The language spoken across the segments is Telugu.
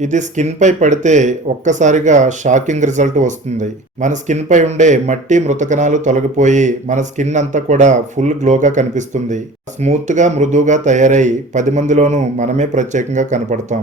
ఇది స్కిన్ పై పడితే ఒక్కసారిగా షాకింగ్ రిజల్ట్ వస్తుంది. మన స్కిన్ పై ఉండే మట్టి మృతకణాలు తొలగిపోయి మన స్కిన్ అంతా కూడా ఫుల్ గ్లోగా కనిపిస్తుంది. స్మూత్ గా మృదువుగా తయారై 10 మందిలోనూ మనమే ప్రత్యేకంగా కనపడతాం.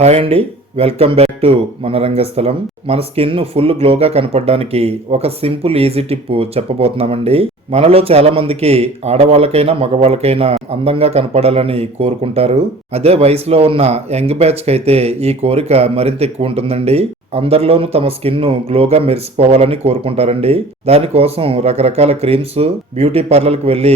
హాయ్ అండి, వెల్కమ్ బ్యాక్ టు మన రంగస్థలం. మన స్కిన్ ఫుల్ గ్లోగా కనపడడానికి ఒక సింపుల్ ఈజీ టిప్ చెప్పబోతున్నామండి. మనలో చాలా మందికి ఆడవాళ్ళకైనా మగవాళ్ళకైనా అందంగా కనపడాలని కోరుకుంటారు. అదే వయసులో ఉన్న యంగ్ బ్యాచ్ కి అయితే ఈ కోరిక మరింత ఎక్కువ ఉంటుందండి. అందరిలోనూ తమ స్కిన్ గ్లోగా మెరిసిపోవాలని కోరుకుంటారండి. దానికోసం రకరకాల క్రీమ్స్, బ్యూటీ పార్లర్కి వెళ్ళి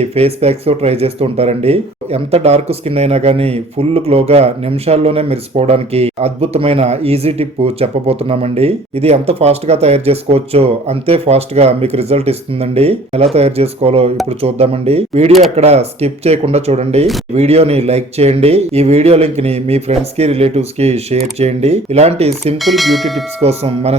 ఫేస్ ప్యాక్స్ ట్రై చేస్తూ ఉంటారండి. ఎంత డార్క్ స్కిన్ అయినా కానీ ఫుల్ గ్లోగా నిమిషాల్లోనే మెరిసిపోవడానికి అద్భుతమైన ఈజీ టిప్ చెప్పబోతున్నామండి. ఇది ఎంత ఫాస్ట్ గా తయారు చేసుకోవచ్చో అంతే ఫాస్ట్ గా మీకు రిజల్ట్ ఇస్తుందండి. ఎలా తయారు చేసుకోవాలో ఇప్పుడు చూద్దామండి. వీడియో ఎక్కడ స్కిప్ చేయకుండా చూడండి. వీడియోని లైక్ చేయండి. ఈ వీడియో లింక్ ని మీ ఫ్రెండ్స్ కి, రిలేటివ్స్ కి షేర్ చేయండి. ఇలాంటి సింపుల్ బ్యూటీ టిప్స్ కోసం మన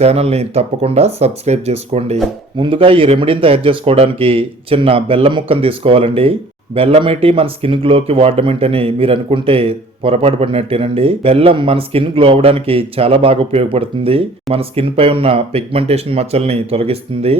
ఛానల్ ని తప్పకుండా సబ్స్క్రైబ్ చేసుకోండి. ముందుగా ఈ రెమెడీని తయారు చేసుకోవడానికి చిన్న బెల్లం ముక్కను తీసుకోవాలండి. బెల్లం ఏంటి మన స్కిన్ గ్లోకి వాడడం ఏంటని మీరు అనుకుంటే పొరపాటు పడినట్టేనండి. బెల్లం మన స్కిన్ గ్లో అవడానికి చాలా బాగా ఉపయోగపడుతుంది. మన స్కిన్ పై ఉన్న పిగ్మెంటేషన్ మచ్చల్ని తొలగిస్తుంది.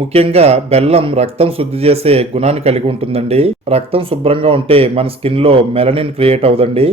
ముఖ్యంగా బెల్లం రక్తం శుద్ధి చేసే గుణాన్ని కలిగి ఉంటుందండి. రక్తం శుభ్రంగా ఉంటే మన స్కిన్ లో మెలనిన్ క్రియేట్ అవుదండి.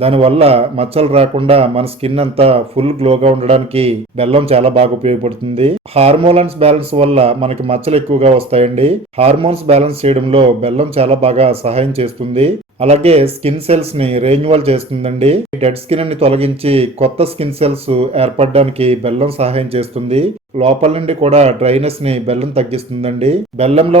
దానివల్ల మచ్చలు రాకుండా మన స్కిన్ అంతా ఫుల్ గ్లోగా ఉండడానికి బెల్లం చాలా బాగా ఉపయోగపడుతుంది. హార్మోన్స్ బ్యాలెన్స్ వల్ల మనకి మచ్చలు ఎక్కువగా వస్తాయండి. హార్మోన్స్ బ్యాలెన్స్ చేయడంలో బెల్లం చాలా బాగా సహాయం చేస్తుంది. అలాగే స్కిన్ సెల్స్ ని రెన్యువల్ చేస్తుందండి. డెడ్ స్కిన్ ని తొలగించి కొత్త స్కిన్ సెల్స్ ఏర్పడడానికి బెల్లం సహాయం చేస్తుంది. లోపల నుండి కూడా డ్రైనెస్ ని బెల్లం తగ్గిస్తుందండి. బెల్లంలో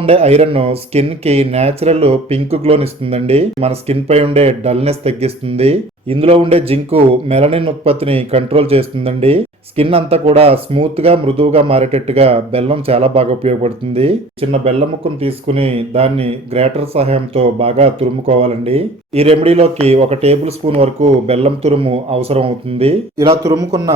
ఉండే ఐరన్ స్కిన్ కి నేచురల్ పింక్ గ్లోని ఇస్తుందండి. మన స్కిన్ పై ఉండే డల్నెస్ తగ్గిస్తుంది. ఇందులో ఉండే జింకు మెలనిన్ ఉత్పత్తిని కంట్రోల్ చేస్తుందండి. స్కిన్ అంతా కూడా స్మూత్ గా మృదువుగా మారేటట్టుగా బెల్లం చాలా బాగా ఉపయోగపడుతుంది. చిన్న బెల్లం ముక్కను తీసుకుని దాన్ని గ్రేటర్ సహాయంతో బాగా తురుముకోవాలండి. ఈ రెమెడీలోకి 1 టేబుల్ స్పూన్ వరకు బెల్లం తురుము అవసరం అవుతుంది. ఇలా తురుముకున్న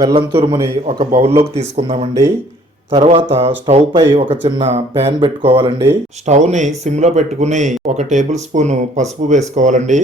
బెల్లం తురుముని ఒక బౌల్లోకి తీసుకుందామండి. తర్వాత స్టవ్ పై ఒక చిన్న ప్యాన్ పెట్టుకోవాలండి. స్టవ్ ని సిమ్ లో పెట్టుకుని 1 టేబుల్ స్పూన్ పసుపు వేసుకోవాలండి.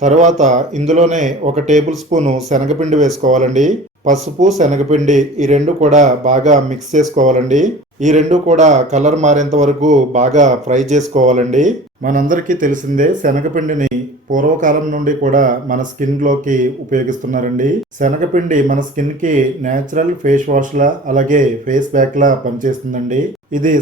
తర్వాత ఇందులోనే 1 టేబుల్ స్పూన్ శనగపిండి వేసుకోవాలండి. పసుపు, శనగపిండి ఈ రెండు కూడా బాగా మిక్స్ చేసుకోవాలండి. ఈ రెండు కూడా కలర్ మారేంత వరకు బాగా ఫ్రై చేసుకోవాలండి. మనందరికీ తెలిసిందే, శనగపిండిని పూర్వకాలం నుండి కూడా మన స్కిన్ గ్లోకి ఉపయోగిస్తున్నారండి. శనగపిండి మన స్కిన్ కి నేచురల్ ఫేస్ వాష్ లా అలాగే ఫేస్ ప్యాక్ లా పనిచేస్తుందండి. ఇది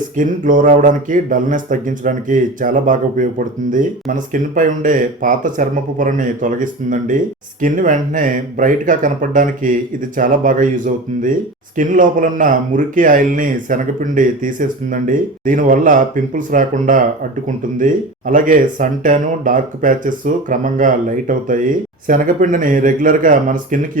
స్కిన్ గ్లో రావడానికి, డల్నెస్ తగ్గించడానికి చాలా బాగా ఉపయోగపడుతుంది. మన స్కిన్ పై ఉండే పాత చర్మపు పొరని తొలగిస్తుందండి. స్కిన్ వెంటనే బ్రైట్ గా కనపడడానికి ఇది చాలా బాగా యూజ్ అవుతుంది. స్కిన్ లోపల ఉన్న మురికి ఆయిల్ ని శనగపిండి తీసేస్తుందండి. దీనివల్ల పింపుల్స్ రాకుండా అడ్డుకుంటుంది. అలాగే సన్ ట్యాన్, డార్క్ ప్యాచెస్ క్రమంగా లైట్ అవుతాయి. శనగపిండిని రెగ్యులర్ గా మన స్కిన్ కి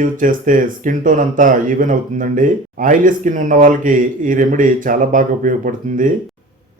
యూజ్ చేస్తే స్కిన్ టోన్ అంతా ఈవెన్ అవుతుందండి. ఆయిలీ స్కిన్ ఉన్న వాళ్ళకి ఈ రెమెడీ చాలా బాగా ఉపయోగపడుతుంది.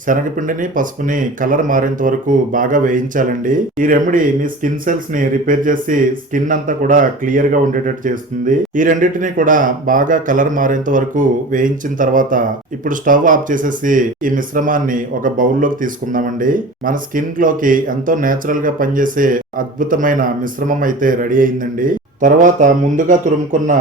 శనగపిండిని, పసుపుని కలర్ మారేంత వరకు బాగా వేయించాలండి. ఈ రెమెడీ మీ స్కిన్ సెల్స్ ని రిపేర్ చేసి స్కిన్ అంతా కూడా క్లియర్ గా ఉండేటట్టు చేస్తుంది. ఈ రెండింటిని కూడా బాగా కలర్ మారేంత వరకు వేయించిన తర్వాత ఇప్పుడు స్టవ్ ఆఫ్ చేసేసి ఈ మిశ్రమాన్ని ఒక బౌల్లోకి తీసుకుందామండి. మన స్కిన్ గ్లోకి ఎంతో నేచురల్ గా పనిచేసే అద్భుతమైన మిశ్రమం అయితే రెడీ అయిందండి. తర్వాత ముందుగా తురుముకున్న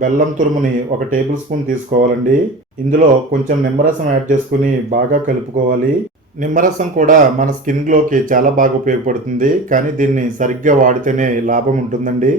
బెల్లం తురుముని 1 టేబుల్ స్పూన్ తీసుకోవాలండి. ఇందులో కొంచెం నిమ్మరసం యాడ్ చేసుకుని బాగా కలుపుకోవాలి. నిమ్మరసం కూడా మన స్కిన్ గ్లోకి చాలా బాగా ఉపయోగపడుతుంది. కానీ దీన్ని సరిగ్గా వాడితేనే లాభం ఉంటుందండి.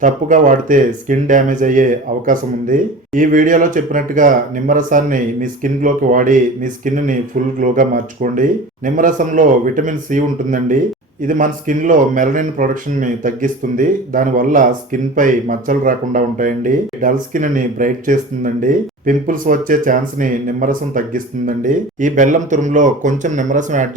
తప్పుగా వాడితే స్కిన్ డ్యామేజ్ అయ్యే అవకాశం ఉంది. ఈ వీడియోలో చెప్పినట్టుగా నిమ్మరసాన్ని మీ స్కిన్ గ్లోకి వాడి మీ స్కిన్ ని ఫుల్ గ్లోగా మార్చుకోండి. నిమ్మరసంలో విటమిన్ సి ఉంటుందండి. ఇది మన స్కిన్ లో మెలనిన్ ప్రొడక్షన్ ని తగ్గిస్తుంది. దానివల్ల స్కిన్ పై మచ్చలు రాకుండా ఉంటాయండి. డల్ స్కిన్ ని బ్రైట్ చేస్తుందండి. పింపుల్స్ వచ్చే ఛాన్స్ ని నిమ్మరసం తగ్గిస్తుందండి. ఈ బెల్లం తురుములో కొంచెం నిమ్మరసం యాడ్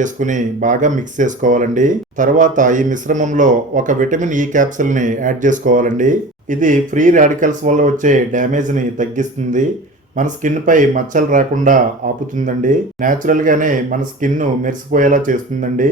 చేసుకుని బాగా మిక్స్ చేసుకోవాలండి. తర్వాత ఈ మిశ్రమంలో ఒక విటమిన్ ఈ క్యాప్సూల్ ని యాడ్ చేసుకోవాలండి. ఇది ఫ్రీ రాడికల్స్ వల్ల వచ్చే డ్యామేజ్ ని తగ్గిస్తుంది. మన స్కిన్ పై మచ్చలు రాకుండా ఆపుతుందండి. నేచురల్ గానే మన స్కిన్ మెరిసిపోయేలా చేస్తుందండి.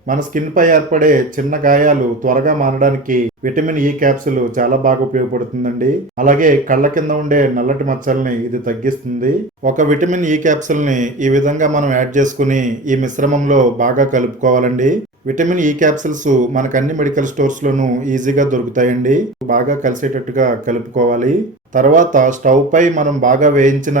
మన స్కిన్ పై ఏర్పడే చిన్న గాయాలు త్వరగా మానడానికి విటమిన్ ఈ క్యాప్సూల్ చాలా బాగా ఉపయోగపడుతుందండి. అలాగే కళ్ళ కింద ఉండే నల్లటి మచ్చల్ని ఇది తగ్గిస్తుంది. ఒక విటమిన్ ఈ క్యాప్సూల్ ని ఈ విధంగా మనం యాడ్ చేసుకుని ఈ మిశ్రమంలో బాగా కలుపుకోవాలండి. విటమిన్ ఈ క్యాప్సిల్స్ మనకు అన్ని మెడికల్ స్టోర్స్లోనూ ఈజీగా దొరుకుతాయండి. బాగా కలిసేటట్టుగా కలుపుకోవాలి. తర్వాత స్టవ్ పై మనం బాగా వేయించిన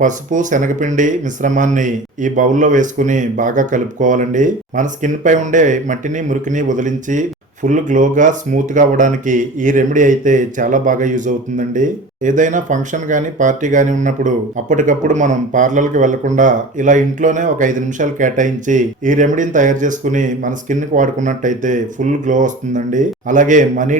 పసుపు శనగపిండి మిశ్రమాన్ని ఈ బౌల్లో వేసుకుని బాగా కలుపుకోవాలండి. మన స్కిన్ పై ఉండే మట్టిని మురికిని వదిలించి ఫుల్ గ్లోగా స్మూత్ గా అవ్వడానికి ఈ రెమెడీ అయితే చాలా బాగా యూజ్ అవుతుందండి. ఏదైనా ఫంక్షన్ గానీ పార్టీ గానీ ఉన్నప్పుడు అప్పటికప్పుడు మనం పార్లర్కి వెళ్లకుండా ఇలా ఇంట్లోనే ఒక 5 నిమిషాలు కేటాయించి ఈ రెమెడీని తయారు చేసుకుని మన స్కిన్ కి వాడుకున్నట్టయితే ఫుల్ గ్లో వస్తుందండి. అలాగే మనీ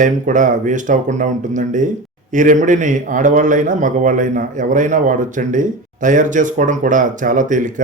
టైం కూడా వేస్ట్ అవ్వకుండా ఉంటుందండి. ఈ రెమెడీని ఆడవాళ్ళైనా మగవాళ్ళైనా ఎవరైనా వాడొచ్చండి. తయారు చేసుకోవడం కూడా చాలా తేలిక.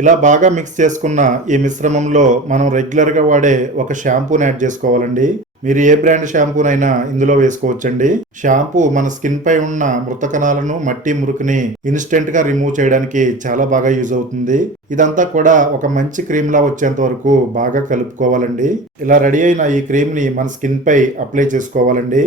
ఇలా బాగా మిక్స్ చేసుకున్న ఈ మిశ్రమంలో మనం రెగ్యులర్గా వాడే ఒక షాంపూని యాడ్ చేసుకోవాలండి. మీరు ఏ బ్రాండ్ షాంపూనైనా ఇందులో వేసుకోవచ్చండి. షాంపూ మన స్కిన్ పై ఉన్న మృత కణాలను మట్టి మురికిని ఇన్స్టెంట్ గా రిమూవ్ చేయడానికి చాలా బాగా యూజ్ అవుతుంది. ఇదంతా కూడా ఒక మంచి క్రీమ్ లా వచ్చేంత వరకు బాగా కలుపుకోవాలండి. ఇలా రెడీ అయిన ఈ క్రీమ్ ని మన స్కిన్ పై అప్లై చేసుకోవాలండి.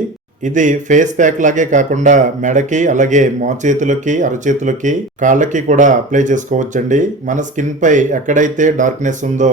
ఇది ఫేస్ ప్యాక్ లాగే కాకుండా మెడకి అలాగే మోచేతులకి అరచేతులకి కాళ్ళకి కూడా అప్లై చేసుకోవచ్చండి. మన స్కిన్ పై ఎక్కడైతే డార్క్నెస్ ఉందో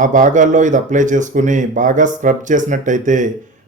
ఆ భాగాల్లో ఇది అప్లై చేసుకుని బాగా స్క్రబ్ చేసినట్టయితే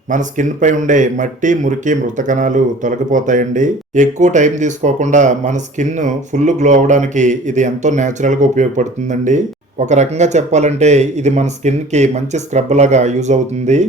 మన స్కిన్ పై ఉండే మట్టి మురికి మృత కణాలు తొలగిపోతాయండి. ఎక్కువ టైం తీసుకోకుండా మన స్కిన్ ఫుల్ గ్లో అవడానికి ఇది ఎంతో న్యాచురల్ గా ఉపయోగపడుతుందండి. ఒక రకంగా చెప్పాలంటే ఇది మన స్కిన్ కి మంచి స్క్రబ్ లాగా యూజ్ అవుతుంది.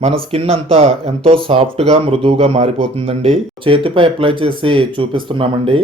మన స్కిన్ అంతా ఎంతో సాఫ్ట్గా మృదువుగా మారిపోతుందండి. చేతిపై అప్లై చేసి చూపిస్తున్నామండి.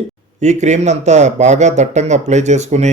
ఈ క్రీమ్ అంతా బాగా దట్టంగా అప్లై చేసుకుని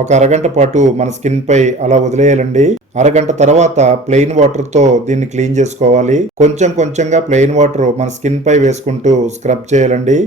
ఒక అరగంట పాటు మన స్కిన్ పై అలా వదిలేయాలండి. అరగంట తర్వాత ప్లెయిన్ వాటర్ తో దీన్ని క్లీన్ చేసుకోవాలి. కొంచెం కొంచెంగా ప్లెయిన్ వాటర్ మన స్కిన్ పై వేసుకుంటూ స్క్రబ్ చేయాలండి.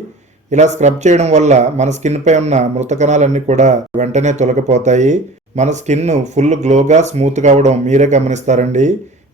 ఇలా స్క్రబ్ చేయడం వల్ల మన స్కిన్ పై ఉన్న మృత కణాలన్నీ కూడా వెంటనే తొలగిపోతాయి. మన స్కిన్ ఫుల్ గ్లోగా స్మూత్ గా అవడం మీరే గమనిస్తారండి.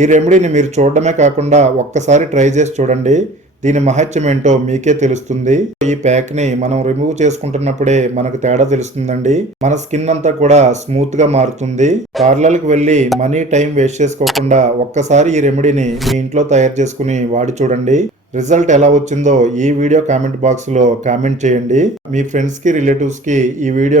ఈ రెమెడీని మీరు చూడడమే కాకుండా ఒక్కసారి ట్రై చేసి చూడండి. దీని మహత్యం ఏంటో మీకే తెలుస్తుంది. ఈ ప్యాక్ ని మనం రిమూవ్ చేసుకుంటున్నప్పుడే మనకు తేడా తెలుస్తుందండి. మన స్కిన్ అంతా కూడా స్మూత్ గా మారుతుంది. పార్లర్కి వెళ్ళి మనీ టైం వేస్ట్ చేసుకోకుండా ఒక్కసారి ఈ రెమెడీని మీ ఇంట్లో తయారు చేసుకుని వాడి చూడండి. రిజల్ట్ ఎలా వచ్చిందో ఈ వీడియో కామెంట్ బాక్స్ లో కామెంట్ చేయండి. మీ ఫ్రెండ్స్ కి రిలేటివ్స్ కి ఈ వీడియో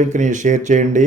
లింక్ ని షేర్ చేయండి.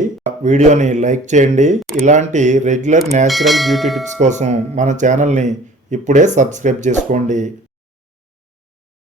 వీడియోని లైక్ చేయండి. ఇలాంటి రెగ్యులర్ న్యాచురల్ బ్యూటీ టిప్స్ కోసం మన ఛానల్ ని ఇప్పుడే సబ్స్క్రైబ్ చేసుకోండి.